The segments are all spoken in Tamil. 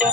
ஐயா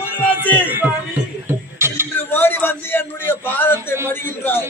ஊர்வாசி, இன்று ஓடி வந்து என்னுடைய பாதத்தை மடிகின்றார்.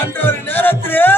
அன்று ஒரு நேரத்திலே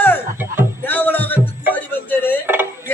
தேவலோகத்துக்கு ஓடி வந்தேனே,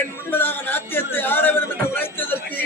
என் முன்பதாக நாட்டியத்தை ஆட வேண்டும் என்று உழைத்ததற்கு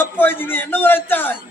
அப்போது நீ என்ன உழைத்தாய்?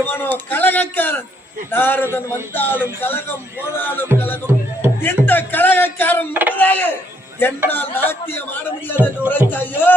இவனோ கலகக்காரன். நாரதன் வந்தாலும் கலகம், போனாலும் கலகம். இந்த கலகக்காரன் முன்பதாக என்னால் நாட்டியம் ஆட முடியாது என்று உரைத்தாயே,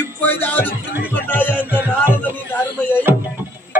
இப்போதாவது புரிந்து கொண்டாயா இந்த நாரதனின் அருமையை?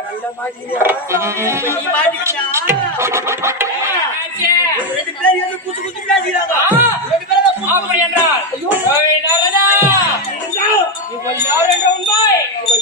நல்ல மாட்டியா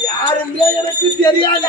யாருமே எனக்கு தெரியாது,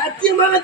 சத்தியமாக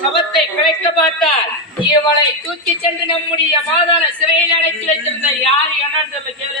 சபத்தை கிடைக்க பார்த்தால் இவளை தூக்கி சென்று நம்முடைய மாதாள சிறையில் அடைத்து வைத்திருந்த யார் என்ன கேளு.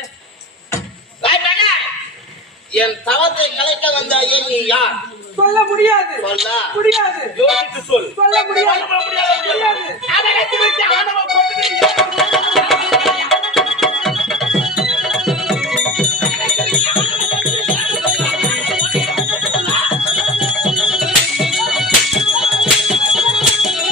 என் தவத்தை கலைக்க வந்தாயே நீ யார்? சொல்ல முடியாது, சொல்ல முடியாது, யோசித்து சொல். சொல்ல முடியாது, முடியாது.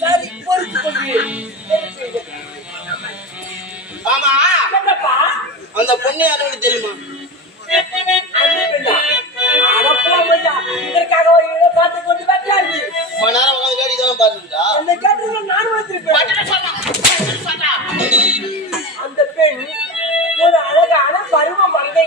சரி பொறுத்து கொள்கிறேன். ஆமா அந்த பொண்ணு யாருக்கு தெரியுமா? இதற்காக பார்த்து கொண்டு வந்தாரு. கொஞ்ச நேரம் உட்காந்து கேட்டு இதெல்லாம் பாத்துட்டா அந்த கேட்டு நான் வந்திருப்பேன். அந்த பெண் ஒரு அழகான பருவ மங்கை.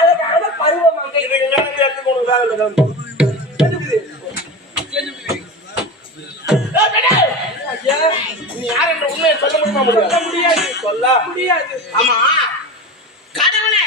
அழகான பருவ மங்கை. நீ யார் என்ற உண்மையை சொல்ல முடியாது. சொல்ல முடியாது. ஆமா கடவுளே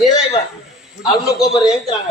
நிறைவா அவங்க கோபுரம் ஏத்துறாங்க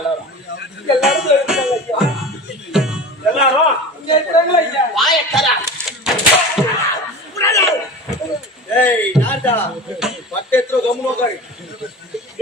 எல்லாரும் இங்க இருக்கிறாங்களா ஐயா? வாய தரா ஏய் யார்டா பட்டேத்ரோ கம்முனோகை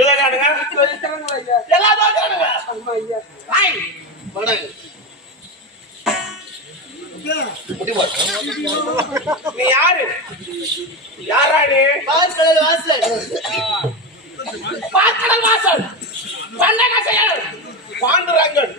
இதகாடுங்க இருக்கிறாங்களா ஐயா? எல்லாரும் காடுங்க ஆமா ஐயா. ஹாய் வணங்க நீ யாரு? யாரா நீ? பார்க்கடல் வாசல் பண்டகசையர் பாண்டுரங்கன்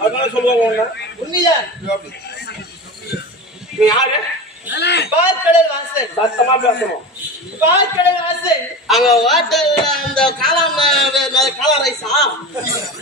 அதனால சொல்லுவாங்க உண்மைதான். நீ யாரு? பார்க்கடல் வாசல். சத்தமா பேசணும். பார்க்கடல் வாசல். அங்க ஹோட்டல்ல அந்த காளா ரைஸா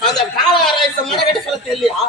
அந்த காளா ரைஸ் மடக்கட்டி சொல்ல தெரியலையா?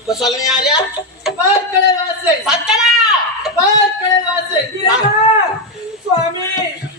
இப்ப சொல்லுங்க யாரியா? பார்க்கடல் வாசல். சத்தமா பார்க்கடல் வாசல். சுவாமி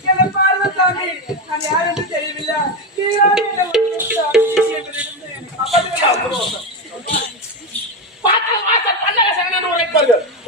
என்ன பார்வசாமி நான் யார் என்று தெரியவில்லை.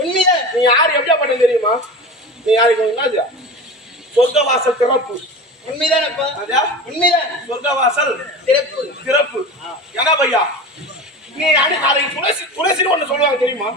உண்மைதான். நீ யாரு எப்படியா பண்ண தெரியுமா? நீ யாருக்கு என்ன சொர்க்க வாசல் திறப்பு. உண்மைதானப்பா? உண்மைதான். சொர்க்க வாசல் திறப்பு திறப்பு. என்ன பையா நீ அடி நாளைக்கு துளசின்னு ஒண்ணு சொல்லுவாங்க தெரியுமா?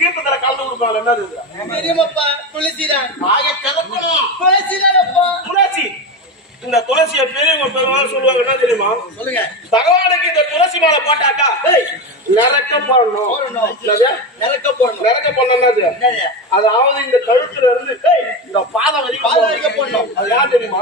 தீர்த்தத்துல கலந்து கொடுப்பாங்க. என்ன தெரியுமாப்பா? துளசிதான். ஆக திறக்கணும். துளசிதானப்பா. துளசி. இந்த துளசியை பெரியவங்க பெருமாள் சொல்லுவாங்க. என்ன தெரியுமா? சொல்லுங்க. பகவானுக்கு இந்த துளசி மாலை போட்டாக்கா நரக்க போடணும். நரக்க போடணும். நரக்க போடணும். அதாவது இந்த கழுத்துல இருந்து இந்த பாதம் வரைக்கும் போடணும். அது யார் தெரியுமா?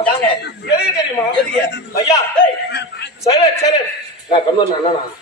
எதுக்கு தெரியுமா? ஐயா சரி சரி நான் கொண்டு வந்தேன்.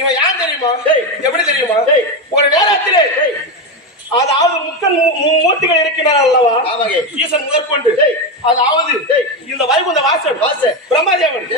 இவன் யார் தெரியுமா? எப்படி தெரியுமா? ஒரு நேரத்திலே அதாவது மூர்த்திகள் இருக்கிறார் அல்லவா? ஈசன் முதற்கொண்டு அதாவது இந்த வைகுந்த வாசல் பிரம்மதேவன்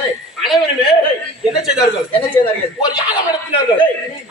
அனைவருமே என்ன செய்தார்கள்? என்ன செய்தார்கள்? ஒரு யாகம் நடத்தினார்கள்.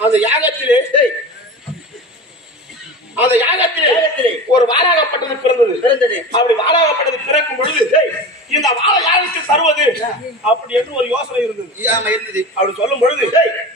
அந்த யாகத்திலே ஒரு வாராகப்பட்டது பிறந்தது. அப்படி வாராகப்பட்டது பிறக்கும் பொழுது இந்த வாழை யாருக்கு தருவது அப்படி என்று ஒரு யோசனை இருந்தது. அப்படி சொல்லும் பொழுது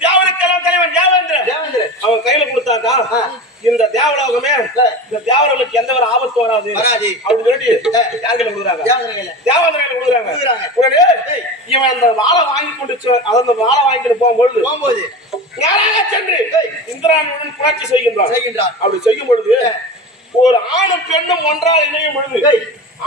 தேவனுக்கெல்லாம் தலைவன் தேவேந்திர அவன் கையில கொடுத்தாக்கா இந்த தேவலோகமே இந்த தேவர்களுக்கு எந்த ஒரு ஆபத்து வராது அப்படி சொல்லி யாருக்கையில கொடுக்குறாங்க? தேவேந்திர கொடுக்குறாங்க. உடனே இவன் அந்த வாழை வாங்கி கொண்டு அந்த வாழை வாங்கிட்டு போகும்போது நேராக சென்று இந்திரானுடன் புணர்ச்சி செய்கின்றான். அப்படி செய்யும் பொழுது ஒரு ஆணும் பெண்ணும் ஒன்றால் இணையும் பொழுது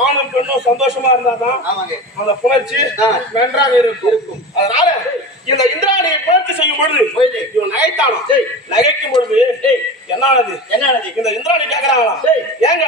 ஆணும் பெண்ணும் சந்தோஷமா இருந்தாதான் அந்த புணர்ச்சி நன்றாக இருக்கும். அதனால இந்த இந்திராணியை புணர்ச்சி செய்யும் பொழுது இவன் நகைத்தானோ நகைக்கும் பொழுது என்னானது இந்த இந்திராணி கேட்கிறாங்களா? ஏங்க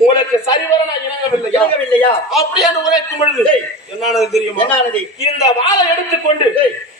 உங்களுக்கு சரிவர நான் இணங்கவில்லையா அப்படி என்று உரைக்கும் பொழுது என்னானது தெரியுமா? இந்த வாளை எடுத்துக்கொண்டு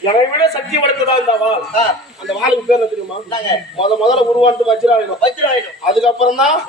என்னை விட சக்தி படுத்ததா இந்த வாள். அந்த வாளுக்கு பேர் தெரியுமா? முதல்ல உருவாண்டு வஜ்ராயுதம். அதுக்கப்புறம் தான்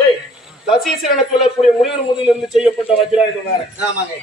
தசீசரனை சொல்லக்கூடிய முனிவர் முதலில் இருந்து செய்யப்பட்ட வஜ்ராயுதம் வேற.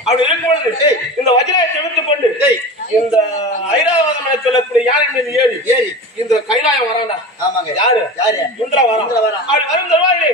அப்படி இருக்கும்பொழுது இந்த வஜ்ராயத்தை எடுத்துக் கொண்டு இந்த ஐராவதம் என சொல்லக்கூடிய யானை மீது ஏறி இந்த கைலாயம் வராண்டா. யாரு? இந்திரா வரா. அப்படி வரும் தருவாயிலே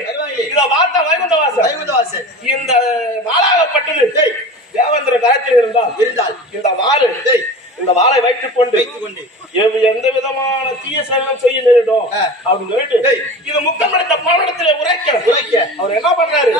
இதை பார்த்த வைகுந்த வாசல் இந்த வாளாகப்பட்டது தேவேந்திர கரத்தில் இருந்தால் இந்த வாளை வைத்துக் கொண்டு எந்த விதமான தீய செயலும் செய்ய நேரிடும் அப்படின்னு சொல்லிட்டு இது முக்கம் எடுத்த பாவனத்திலே உரைக்க அவர் என்ன பண்றாரு?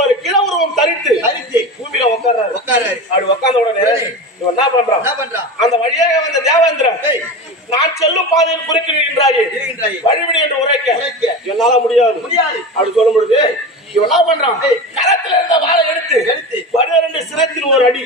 ஒரு கிழ உருவம் தரித்து பூமியில உட்கார்றாரு. அப்படி உட்கார்ந்த உடனே இவன் என்ன பண்றான்? அந்த வழியாக வந்த தேவேந்திரன் நான் செல்லும் பாதையில் குறுக்கிடுகின்றாயே வழிவிடு என்று உரைக்க என்னால முடியாது அப்படி சொல்லும் பொழுது இவன் என்ன பண்றான்? கரத்துல இருந்த வாளை எடுத்து 12 சிரத்தில் ஒரு அடி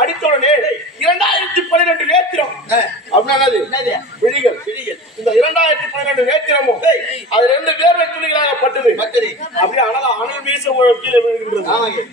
அடித்த உடனே 2012 நேத்திரம் அப்படின்னா விழிகள். இந்த 2012 நேத்திரமும் அது 2 வேர்வை துளிகளாக பட்டது. அப்படியே அனல் வீச கீழே விழுகின்றது.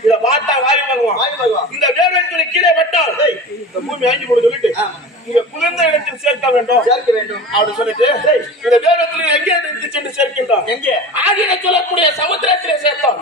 இதை பார்த்தா வாயு பகவான் இந்த வேர்வை துளி கீழே பட்டால் இந்த பூமி வாங்கி கொடுக்க சொல்லிட்டு இங்க குளிர்ந்த இடத்தில் சேர்க்க வேண்டும் அப்படின்னு சொல்லிட்டு இந்த வேர்வை துளி எங்கே எடுத்து சென்று சேர்க்கின்றான். எங்கே ஆகிய சொல்லக்கூடிய சமுத்திரத்திலே சேர்த்தான்.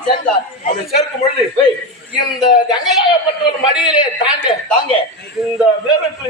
அப்படி சேர்க்கும் பொழுது இந்த கங்கையாகப்பட்டவர் மடியிலே தாங்க இந்த வேர்வெட்டு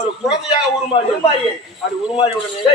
ஒரு குழந்தையாக உருமாறி அது உருமாறி உடனே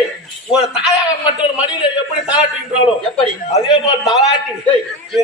ஒரு தாயாகப்பட்டவர் மடியிலே எப்படி தாளாட்டுகின்றாலோ எப்படி அதே போல தாளாட்டி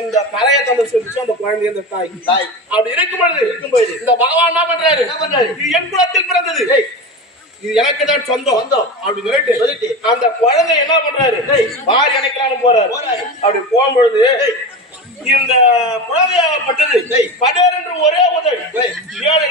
இந்த கரையை தந்து செலுத்தி அந்த குழந்தை இந்த தாய் அப்படி இருக்கும்பொழுது இந்த பகவான் என்ன பண்றாரு, இது என் குலத்தில் பிறந்தது, இது எனக்கு தான் சொந்தம் அப்படின்னு சொல்லிட்டு அந்த குழந்தை என்ன பண்றாரு, வாரி அணைக்கலான்னு போறாரு. அப்படி போகும்பொழுது இந்த குழந்தையாகப்பட்டது படேர் என்று ஒரே உதவி 7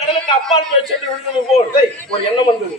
கடலுக்கு அப்பால் போய் சென்று விழுந்தது போல் ஒரு எண்ணம் வந்தது.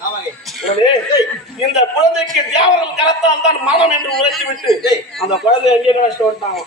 இந்த குழந்தைக்கு தேவர்கள் கரத்தால் தான் மனம் என்று உரைத்து விட்டு அந்த குழந்தை எங்கே கஷ்டம் வந்துட்டாங்க.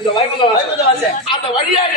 இந்த வைகுந்தவாசன் அந்த வழியாக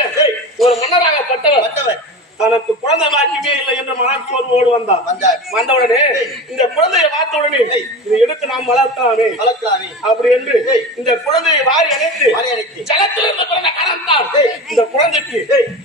ஒரு மன்னராகப்பட்டவர் தனக்கு குழந்தை பாக்கியமே இல்லை என்று மனச்சோர்வோடு வந்தவுடனே இந்த குழந்தையை பார்த்த உடனே இதை எடுத்து நாம் வளர்க்கலாமே அப்படி என்று இந்த குழந்தையை வாரி அணைத்து ஜலத்திலிருந்து பிறந்த கரம்தான் இந்த குழந்தைக்கு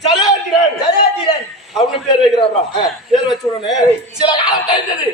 ஜலேந்திரன் அவங்க பேர் வைக்கிறாரா. பேர் வச்ச உடனே சில காலம் கழிந்தது,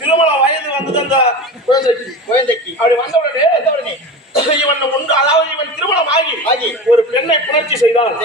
திருமண வயது வந்தது அந்த குழந்தைக்கு. அப்படி வந்த உடனே இவன் திருமணம் ஆகி ஒரு பெண்ணை புணர்ச்சி செய்தான்.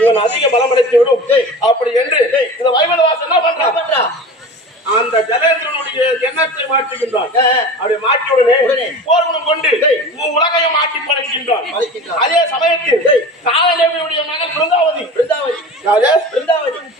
இவன் அதிக பலம் அடைத்து விடும் அப்படி என்று இந்த வைகுந்தவாசன் என்ன பண்றான், அந்த ஜலேந்திரனுடைய எண்ணத்தை மாற்றுகின்றான். அப்படி மாற்றியுடனே போர்வனம் கொண்டு உலகையும் மாற்றி படைக்கின்றான். அதே சமயத்தில் காலதேவியுடைய மகள் பிருந்தாவதி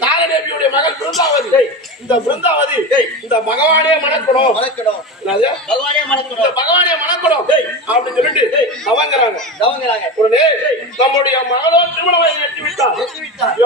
காலதேவியுடைய மகள் பிருந்தாவதி இந்த பிருந்தாவதி இந்த பகவானே மணக்கணும் அப்படின்னு சொல்லிட்டு தவங்குறாங்க. உடனே நம்முடைய மகளோ திருமண வயது எட்டி விட்டார்.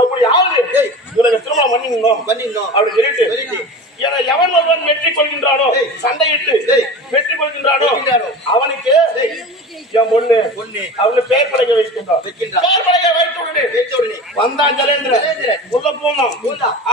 எப்படியாவது இவனுக்கு திருமணம் பண்ணிடணும் அப்படின்னு சொல்லிட்டு எவன் ஒருவன் வெற்றி கொள்கின்றானோ சண்டையிட்டு வெற்றி கொள்கின்றானோ அவனுக்கு என் பொண்ணு அவனு பேர் பலகை வைக்கின்றான். பேர் பலகை வைத்த உடனே வந்தான் ஜலேந்திரன். உள்ள போனான்,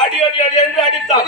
அடி என்று அடித்தான்.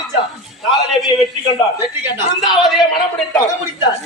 காலதேவியை வெற்றி கண்டான். பிருந்தாவதியை மனப்பிடித்தான்.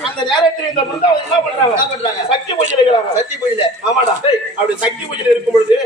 அந்த நேரத்தில் இந்த பிருந்தாவதி என்ன பண்றாங்க, சக்தி பூஜை இருக்கிறாங்க. ஆமாடா, அப்படி சக்தி பூஜையில் இருக்கும் பொழுது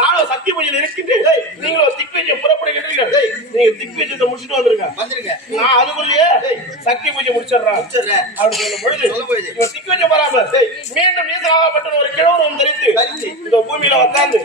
நானும் சக்தி பூஜையில் இருக்கின்றேன், நீங்களும் திக்விஜயம் புறப்படுகின்றீர்கள். நீங்க திக்விஜயத்தை முடிச்சுட்டு வந்துருங்க, நான் அதுக்குள்ளேயே சக்தி பூஜை முடிச்சிடுறேன் அப்படின்னு சொல்லும் பொழுது இவன் திக்விஜயம் வராமல் மீண்டும் நீசனாகப்பட்ட ஒரு கிழவரும் தரித்து இந்த பூமியில உட்கார்ந்து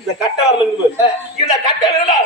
இந்த கட்ட வரல இந்த கட்ட விரலா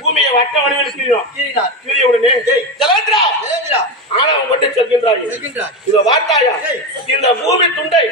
பூமியை வட்ட வடிவில் கீழிய உடனே ஜலேந்திரா ஆனவன் கொண்டு செல்கின்றார்கள். இதை வார்த்தாயா, இந்த பூமி துண்டை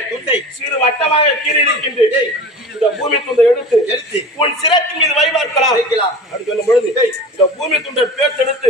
சிறு வட்டமாக கீறி இருக்கின்ற இந்த பூமி துண்டை எடுத்து உன் சிரத்தின் மீது வைபார்க்கலாம் அப்படின்னு சொல்லும் பொழுது இந்த பூமி துண்டை பேர்த்தெடுத்து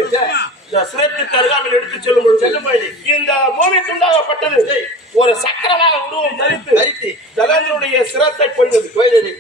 இந்த சிரத்திற்கு அருகாமையில் எடுத்து செல்லும் பொழுது இந்த பூமி துண்டாகப்பட்டது ஒரு சக்கரமாக உருவம் தரித்து ஜலேந்திரனுடைய சிரத்தை போய்தது.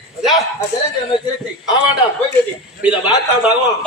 ஆமாண்டா போய்தது. இதை பார்த்தா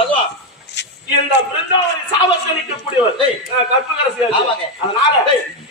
பகவான் இந்த பிருந்தாவதி சாபத்தை நீக்கக்கூடியவர் கற்பகரசி. அதனால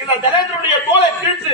இந்த ஜலேந்திரனுடைய தோலை கிழித்து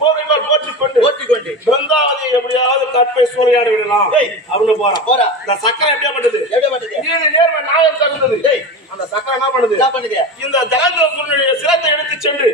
போற்றிக்கொண்டு பிருந்தாவதி எப்படியாவது கற்பை சூறையாடி விடலாம் அப்படின்னு போறான். இந்த சக்கரம் எப்படியாப்பட்டது, நேர்மை நாயம் தகுந்தது. அந்த சக்கரம் என்ன பண்ணுது, இந்த ஜலேந்திரனுடைய சிரத்தை எடுத்து சென்று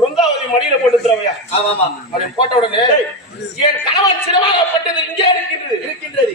பிருந்தாவதி மடியில போட்டு தரவையா அப்படி போட்ட உடனே என் கணவன் சிரமாகப்பட்டது இங்கே இருக்கின்றது,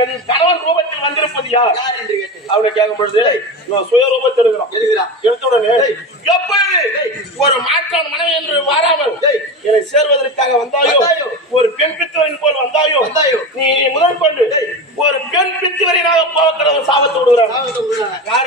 என் கணவன் ரூபத்தில் வந்திருப்பது யார் அப்படின்னு கேட்கும் பொழுது சுய ரூபத்தில் இருக்கிறோம். எடுத்த உடனே எப்பொழுது ஒரு மாற்றான் மனைவி என்று வாராமல் என்னை சேர்வதற்காக வந்தாயோ, ஒரு பெண் பித்துவரின் போல் வந்தாயோ, நீ முதல் கொண்டு ஒரு பெண் பித்துவரினாக போகிற ஒரு சாபத்தை விடுகிறாங்க. யார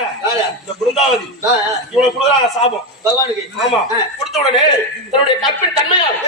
இந்த பிருந்தாவதி இவனுக்கு கொடுக்குறாங்க சாபம் பகவானுக்கு. ஆமா, கொடுத்த உடனே தன்னுடைய கற்பின் தன்மையால்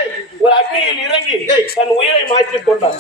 ஒரு அக்னியில் இறங்கி தன் உயிரை மாற்றிக் கொண்டார்.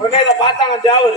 உடனே இதை பார்த்தாங்க தேவர்.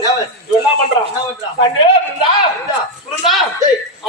என்ன பண்றான், கண்டே பிருந்தா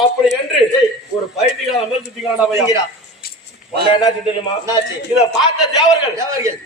அப்படி என்று ஒரு பைத்தியக்கார அமர்த்திக்கிறான். என்னாச்சு தெரியுமா, இத பார்த்த தேவர்கள்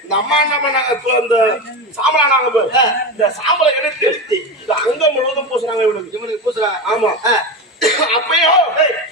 இந்த அம்மா என்ன பண்ணாங்க, இந்த சாம்பலா நாங்க இந்த சாம்பலை எடுத்து இந்த அங்கம் முழுவதும் பூசுறாங்க. இவனுக்கு பூசுறாங்க. ஆமா, அப்பயும்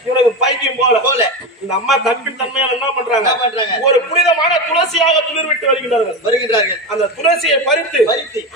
இவனுக்கு பைத்தியம் போல இந்த அம்மா தற்பின் தன்மையால் என்ன பண்றாங்க, ஒரு புனிதமான துளசியாக துளிர் விட்டு வருகின்றார்கள். அந்த துளசியை பறித்து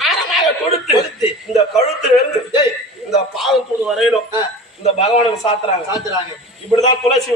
ஆழமாக தொடுத்து இந்த கழுத்துல இருந்து இந்த பாதம் தூடு வரையிலும் இந்த பகவானுக்கு சாத்துறாங்க. இப்படிதான் துளசி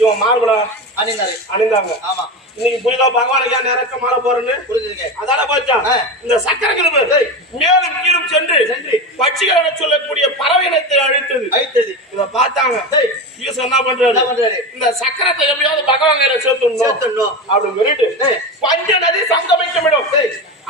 இவன் மார்பலா அணிந்தாங்க. ஆமா இன்னைக்கு புரிதா பகவானுக்கு நேரக்க மாற போறேன்னு புரிஞ்சுங்க. அதான போச்சா இந்த சக்கரங்கள் மேலும் கீழும் சென்று பட்சிகளை சொல்லக்கூடிய பறவை இனத்தை அழித்தது. இத பார்த்தாங்க. ஈசன் என்ன பண்றாரு? இந்த சக்கரத்தை எப்படியாவது பகவான் கையில சேர்த்துடணும் அப்படின்னு சொல்லிட்டு பஞ்ச நதி சங்கமிக்கும் இடம்,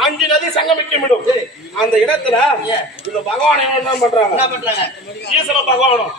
5 நதி சங்கமிக்கும் இடம் அந்த இடத்துல இந்த பகவான் என்ன பண்றாங்க? ஈஸ்வர பகவானும்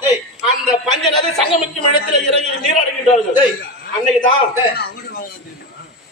அந்த பஞ்ச நதி சங்கமிக்கும் இடத்துல இறங்கி நீராடுகின்றார்கள். அன்னைக்குதான்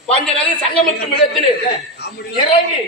பஞ்ச நதி சங்கமிக்கும் இடத்தில் இறங்கி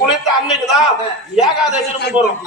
குளித்த அன்னைக்குதான் ஏகாதசி போறோம்.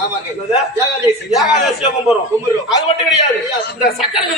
ஏகாதசி போறோம். அது மட்டும் கிடையாது. இந்த சக்கரம்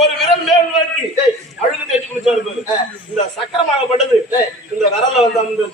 ஒரு விரல் மேல் நோக்கி அழுகு தேய்ச்சி குளிச்சாரு. இந்த சக்கரமாகப்பட்டது இந்த விரல்ல வந்து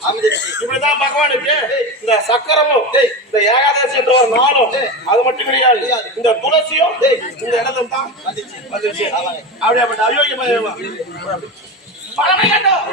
இப்படிதான் பகவானுக்கு இந்த சக்கரமும் இந்த ஏகாதசி என்ற ஒரு நாளும் அது மட்டும் கிடையாது. இந்த துளசியும் இந்த இடத்துல தான் வந்துச்சு. அப்படியாப்பட்ட அயோக்கிய பழமை கண்டோம்.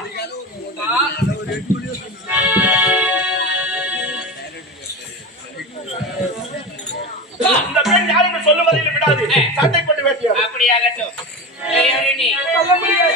இந்த பெண் யாரும் சொல்லுவதில் விடாது. சட்டை கொண்டு வேட்டியார். அப்படியாகட்டும். சொல்ல முடியாது.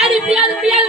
அது முடியாது பேசுங்க.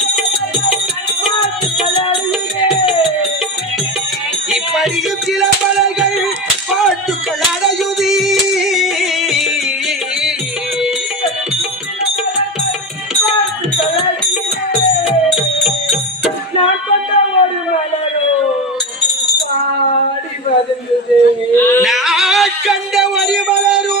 கண்ட ஒரு மலரோ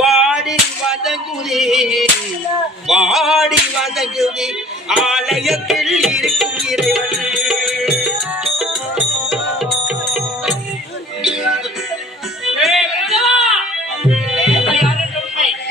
வாடி வதங்குதி ஆலயத்தில் இருக்கும் இறைவன்.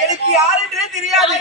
எனக்கு யாருன்றே தெரியாது.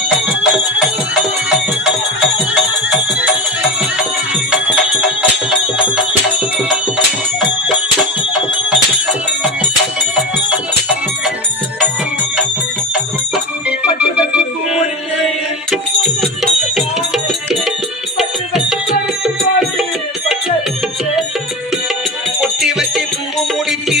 பொட்டி வச்சு பூ முடித்தி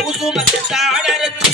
புதுமத்தை தாடரச்சு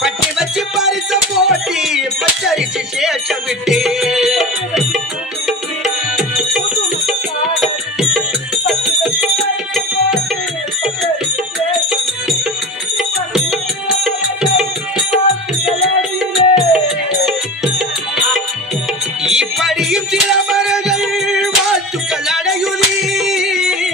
பட்டி வச்சு பரிச போட்டி பச்சரிச்சு சேஷ விட்டு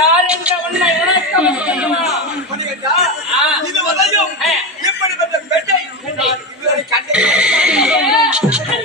யார் என்ற உன்னை உணர்த்தவும் தெரியுமா? மணிகண்டா, ஆ. இதுவரையும் இப்படிப்பட்ட பெண்ணை நான் இதுவரை கண்டது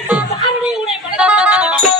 பாரதியுடைய படைப்பு.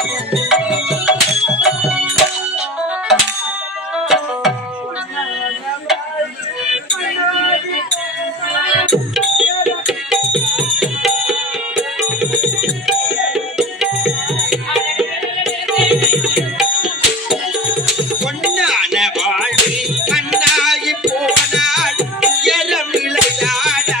பொன்னான வாழ்வில் கண்ணாகி போனால் உயரம் நிலையாடா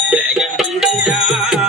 உலகம் இதுதானா.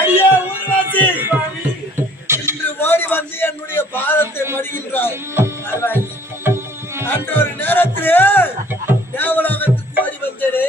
ஐயா ஊர்வாசி, இன்று ஓடி வந்து என்னுடைய பாதத்தை படுகின்றார். பரவாயில்லை. அன்று ஒரு நேரத்திலே தேவலோகத்துக்கு ஓடி வந்தேனே,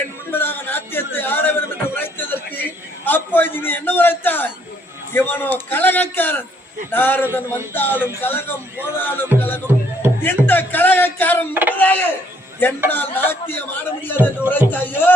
என் முன்பதாக நாட்டியத்தை ஆட வேண்டும் என்று உரைத்ததற்கு அப்போது நீ என்ன உரைத்தாய்? இவனோ கலகக்காரன். நாரதன் வந்தாலும் கலகம், போனாலும் கலகம். இந்த கலகக்காரன் முன்பதாக என்னால் நாட்டியம் ஆட முடியாது என்று உரைத்தாயே,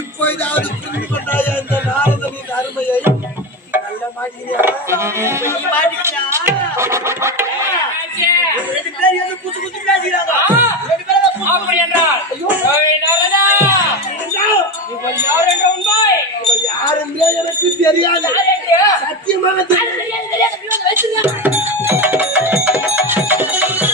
இப்போதாவது புரிந்து கொண்டாயா இந்த நாரதனின் அருமையை? நல்ல மாட்டீங்க. ரெண்டு பேர் எது குத்து குத்து பேசுகிறாங்க. ரெண்டு பேரும் அப்படி என்றால் ஏய் நாரதா, இவன் யார் என்ற உண்மை யார் என்றே எனக்கு தெரியாது. சத்தியமாக தெரியாது.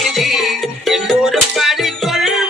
இது எல்லோரும் பாடிக்கொள்வார்.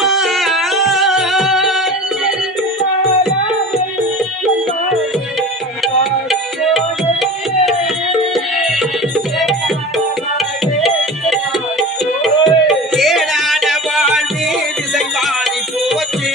கேடான வாழ்வே திசை மாறி போச்சே.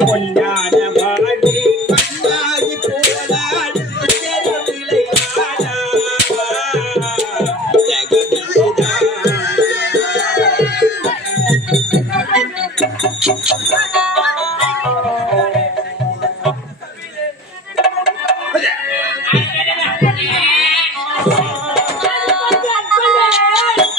பொன்னான வாழ்வே கண்ணாகி போனால் உயரம் நிலையாடா உலகம் இதுதானா.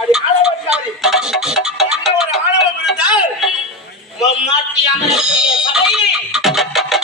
அது ஆளவட்டாரி. என்ன ஒரு ஆணவம் இருந்தால் மம்மாட்டி அமரக்கூடிய சபையே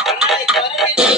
அண்ணனை வரவேற்று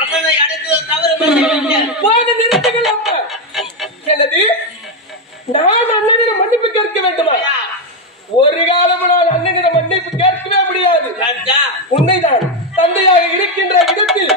அண்ணனை அடைந்தது தவறு மன்னிக்க. போது நிறுத்துங்கள் அப்ப. எனது நான் அண்ணனிடம் மன்னிப்பு கேட்க வேண்டுமா? ஒரு காலம் நான் அண்ணனிடம் மன்னிப்பு கேட்கவே முடியாது. உண்மைதான். தந்தையாக இருக்கின்ற இடத்தில்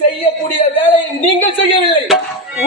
செய்யக்கூடிய வேலையை நீங்கள் செய்யவில்லை.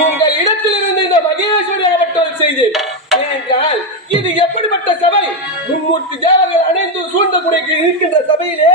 உங்கள் இடத்தில் இருந்து இந்த மகேஸ்வரி அவர்கள் செய்தேன். ஏனென்றால் இது எப்படிப்பட்ட சபை? மும்மூர்த்தி தேவர்கள் அணைந்து சூழ்ந்த குடைக்கு இருக்கின்ற சபையிலே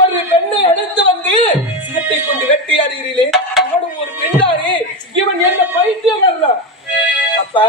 ஒரு பெண்ணை அழைத்து வந்து சட்டை கொண்டு வெட்டியாடுகிறீர்களே. அவனும் ஒரு பெண்தானே. இவன் என்ன பைத்தியக்காரனா? அப்பா,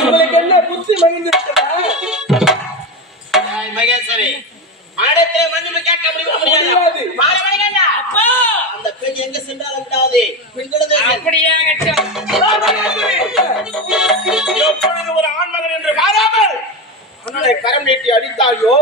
உங்களுக்கு என்ன புத்தி மகிழ்ந்திருக்கிறதா? மகேஸ்வரி, ஆடத்திலே மன்னிப்பு கேட்க முடியுமா? பெண் எங்க சென்றாலும் விடாதே பெண்களது அப்படியாகட்டும். எப்பொழுது ஒரு ஆண்மகன் என்று மாறாமல் அண்ணனை கரம் நீட்டி அடித்தாயோ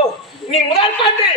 நீ முதல் பாட்டு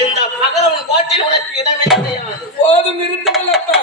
இந்த பகலவன் கோட்டில் உனக்கு இடமே கிடையாது. போதும் நிறுத்துங்கள் அப்பா.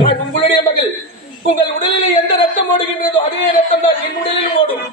நான் உங்களுடைய மகள். உங்கள் உடலில் எந்த ரத்தம் ஓடுகின்றதோ அதே ரத்தம் தான் என் உடலில் ஓடும்.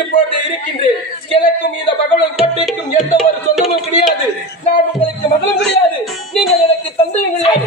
இப்பொழுது இருக்கின்றேன். எனக்கும் இந்த பகவன் கோட்டைக்கும் எந்த ஒரு சொந்தமும் கிடையாது. நான் உங்களுக்கு மகளும் கிடையாது. நீங்கள் எனக்கு தந்தையும் கிடையாது.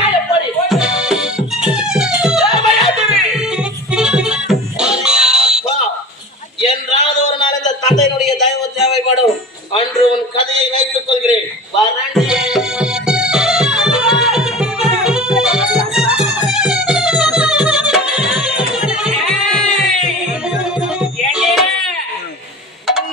என்றாவது ஒரு நாள் இந்த தந்தையினுடைய தயவு தேவைப்படும். அன்று உன் கதையை வைத்துக் கொள்கிறேன்.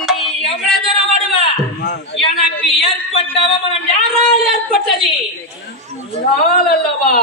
நீ எவ்வளவு தூரம் ஓடுவ? எனக்கு ஏற்பட்ட அவமானம் யாரால் ஏற்பட்டது? நான் அல்லவா?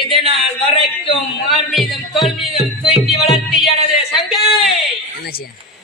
இது நாள் வரைக்கும் மார் மீதும் தோல் மீதும் தூக்கி வளர்த்து எனது சங்கை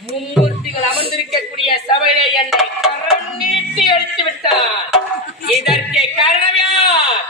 மும்மூர்த்திகள் அமர்ந்திருக்கக்கூடிய சபையை என்னை கரம் நீட்டி அடித்து விட்டார். இதற்கு காரணம் யார்?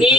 நீ.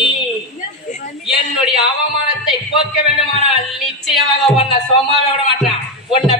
என்னுடைய அவமானத்தை போக்க வேண்டுமானால் நிச்சயமாக உன்னை சும்மாவே விட மாட்டான். உன்னை